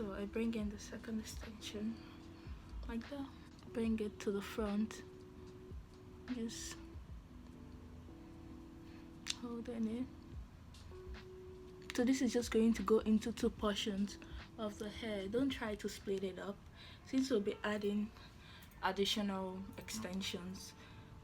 So I bring in the second extension like that, bring it to the front, just holding it. So this is just going to go into two portions of the hair. Don't try to split it up, since we'll be adding additional extensions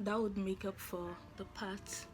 that would make up for the parts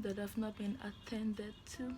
that have not been attended to.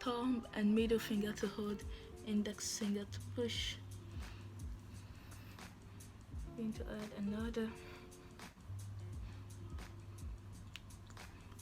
Thumb and middle finger to hold, index finger to push. Going to add another.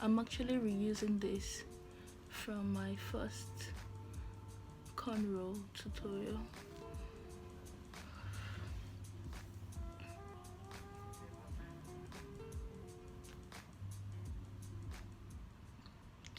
I'm actually reusing this from my first cornrow tutorial.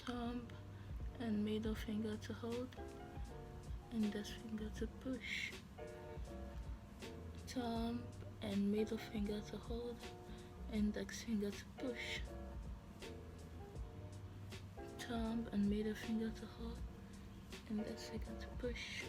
Thumb and middle finger to hold, index finger to push. Thumb and middle finger to hold, index finger to push. Thumb and middle finger to hold, index finger to push.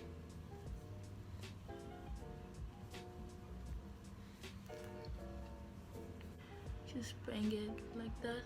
Just bring it like that.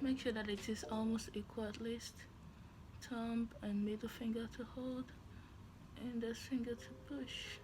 Make sure that it is almost equal at least. Thumb and middle finger to hold, index finger to push.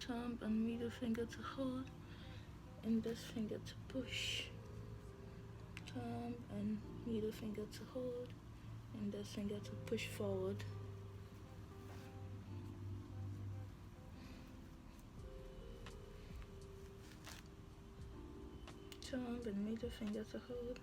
Thumb and middle finger to hold, index finger to push. Thumb and middle finger to hold, index finger to push forward. Thumb and middle finger to hold,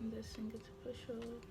index finger to push forward.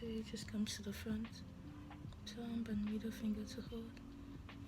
So it just comes to the front. Thumb and middle finger to hold,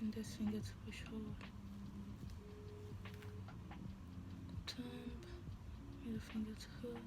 index finger to push forward. Thumb, middle finger to hold.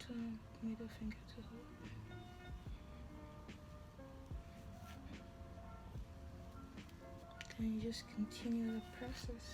Thumb, middle finger to hold. Then you just continue the process.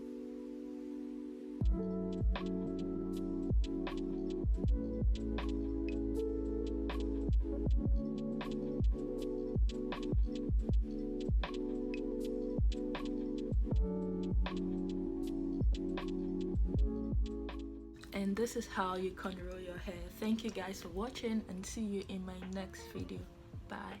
And this is how you cornrow your hair. Thank you guys for watching, and see you in my next video. Bye.